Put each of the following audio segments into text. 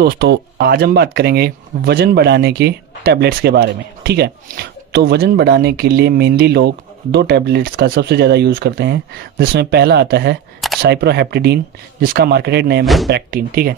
दोस्तों, आज हम बात करेंगे वज़न बढ़ाने के टैबलेट्स के बारे में। ठीक है, तो वज़न बढ़ाने के लिए मेनली लोग दो टैबलेट्स का सबसे ज़्यादा यूज़ करते हैं, जिसमें पहला आता है साइप्रोहेप्टेडीन, जिसका मार्केटेड नेम है प्रेक्टिन। ठीक है,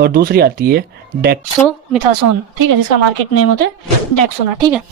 और दूसरी आती है डेक्सोमिथासोन, ठीक है, जिसका मार्केट नेम होता है डेक्सोना। ठीक है,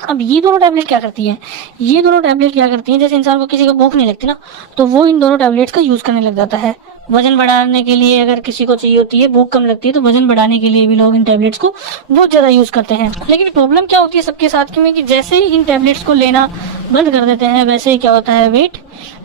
अब ये दोनों टैबलेट क्या करती हैं? ये दोनों टैबलेट क्या करती हैं, जैसे इंसान को किसी को भूख नहीं लगती ना, तो वो इन दोनों टैबलेट्स का यूज़ करने लग जाता है वजन बढ़ाने के लिए। अगर किसी को चाहिए होती है, भूख कम लगती है, तो वजन बढ़ाने के लिए भी लोग इन टैबलेट्स को बहुत ज़्यादा यूज़ करते हैं। लेकिन प्रॉब्लम क्या होती है सबके साथ में कि जैसे ही इन टैबलेट्स को लेना बंद कर देते हैं, वैसे ही क्या होता है, वेट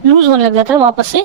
लूज होने लग जाता है, वापस से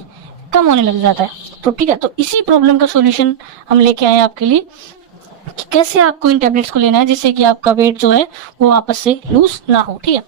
कम होने लग जाता है। तो ठीक है, तो इसी प्रॉब्लम का सोल्यूशन हम लेके आए आपके लिए कि कैसे आपको इन टैबलेट्स को लेना है जिससे कि आपका वेट जो है वो वापस से लूज ना हो। ठीक है,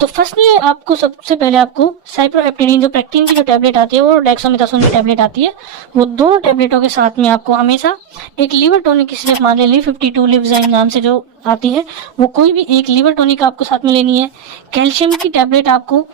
तो फर्स्टली आपको सबसे पहले आपको साइप्रोहेप्टेडीन, जो प्रेक्टिन की जो टैबलेट आती है, और डेक्सामेथासोन की टैबलेट आती है, वो दोनों टैबलेटों के साथ में आपको हमेशा एक लिवर टॉनिक की सिरप, मान ली 52 लिवजाइन नाम से जो आती है, वो कोई भी एक लिवर टॉनिक आपको साथ में लेनी है। कैल्शियम की टैबलेट आपको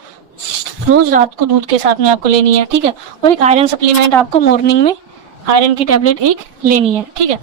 रोज रात को दूध के साथ में आपको लेनी है। ठीक है, और एक आयरन सप्लीमेंट आपको मॉर्निंग में आयरन की टैबलेट एक लेनी है। ठीक है,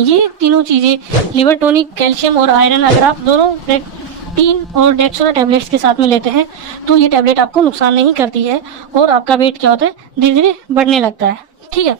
ये तीनों चीजें, लिवर टॉनिक, कैल्शियम और आयरन, अगर आप दोनों प्रेक्टिन और डेक्सोना टैबलेट्स के साथ में लेते हैं तो ये टैबलेट आपको नुकसान नहीं करती है और आपका वेट क्या होता है, धीरे धीरे बढ़ने लगता है। ठीक है,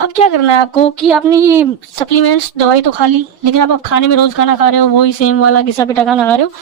अब क्या करना है आपको कि आपने ये सप्लीमेंट्स, दवाई तो खा ली, लेकिन अब आप खाने में रोज खाना खा रहे हो, वही सेम वाला घिसा पिटा खाना खा रहे हो,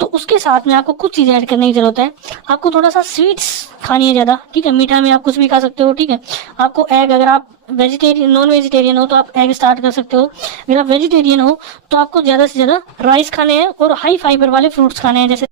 तो उसके साथ में आपको कुछ चीजें ऐड करने की जरूरत है। आपको थोड़ा सा स्वीट्स खानी है ज्यादा। ठीक है, मीठा में आप कुछ भी खा सकते हो। ठीक है, आपको एग, अगर आप वेजिटेरियन नॉन वेजिटेरियन हो तो आप एग स्टार्ट कर सकते हो। अगर आप वेजिटेरियन हो तो आपको ज्यादा से ज्यादा राइस खाने हैं और हाई फाइबर वाले फ्रूट्स खाने हैं जैसे।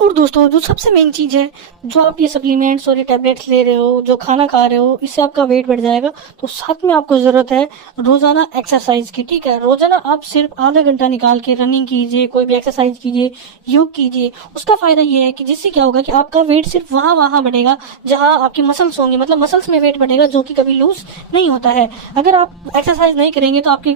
और दोस्तों, जो सबसे मेन चीज़ है, जो आप ये सप्लीमेंट्स और ये टैबलेट्स ले रहे हो, जो खाना खा रहे हो, इससे आपका वेट बढ़ जाएगा, तो साथ में आपको ज़रूरत है रोज़ाना एक्सरसाइज की। ठीक है, रोज़ाना आप सिर्फ आधा घंटा निकाल के रनिंग कीजिए, कोई भी एक्सरसाइज कीजिए, योग कीजिए। उसका फ़ायदा ये है कि जिससे क्या होगा कि आपका वेट सिर्फ वहाँ बढ़ेगा जहाँ आपकी मसल्स होंगी, मतलब मसल्स में वेट बढ़ेगा, जो कि कभी लूज नहीं होता है। अगर आप एक्सरसाइज नहीं करेंगे तो आपकी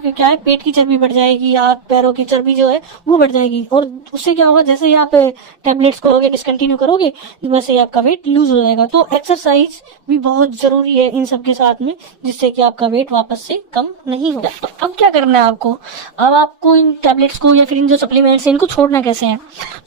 क्या है, पेट की चर्बी बढ़ जाएगी, हाथ पैरों की चर्बी जो है वो बढ़ जाएगी, और उससे क्या होगा, जैसे ही आप टैबलेट्स करोगे, डिसकंटिन्यू करोगे, वैसे ही आपका वेट लूज हो जाएगा। तो एक्सरसाइज भी बहुत जरूरी है इन सब के साथ में, जिससे कि आपका वेट वापस से कम नहीं होगा। तो अब क्या करना है आपको, अब आपको इन टैबलेट्स को या फिर इन जो सप्लीमेंट्स हैं इनको छोड़ना कैसे है।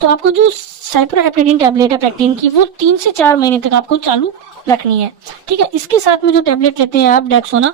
तो आपको जो साइप्रोहेप्टेडीन टैबलेट है प्रेक्टिन की, वो 3 से 4 महीने तक आपको चालू रखनी है। ठीक है, इसके साथ में जो टैबलेट लेते हैं आप डेक्सोना,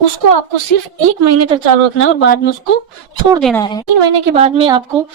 उसको आपको सिर्फ 1 महीने तक चालू रखना है और बाद में उसको छोड़ देना है। 3 महीने के बाद में आपको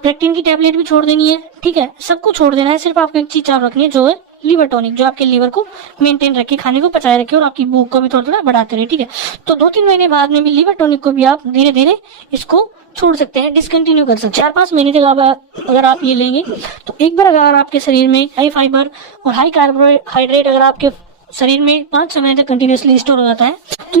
प्रेक्टिन की टैबलेट भी छोड़ देनी है। ठीक है, सबको छोड़ देना है, सिर्फ आपको एक चीज चालू रखनी है, जो है लिवर टॉनिक, जो आपके लीवर को मेंटेन रखे, खाने को पचाए रखे और आपकी भूख को भी थोड़ा थोड़ा बढ़ाते रहे। ठीक है, तो 2-3 महीने बाद में भी लिवर टॉनिक को भी आप धीरे धीरे इसको छोड़ सकते हैं, डिसकंटिन्यू कर सकते हैं। 4-5 महीने तक आप अगर आप ये लेंगे तो एक बार अगर आपके शरीर में हाई फाइबर और हाई कार्बोहाइड्रेट अगर आपके शरीर में 5-6 महीने तक कंटिन्यूसली स्टोर हो जाता है, तो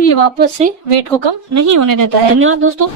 ये वापस से वेट को कम नहीं होने देता है। धन्यवाद दोस्तों,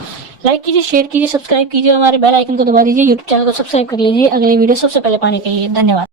लाइक कीजिए, शेयर कीजिए, सब्सक्राइब कीजिए, हमारे बेल आइकन को दबा दीजिए, यूट्यूब चैनल को सब्सक्राइब कर लीजिए अगले वीडियो सबसे पहले पाने के लिए। धन्यवाद।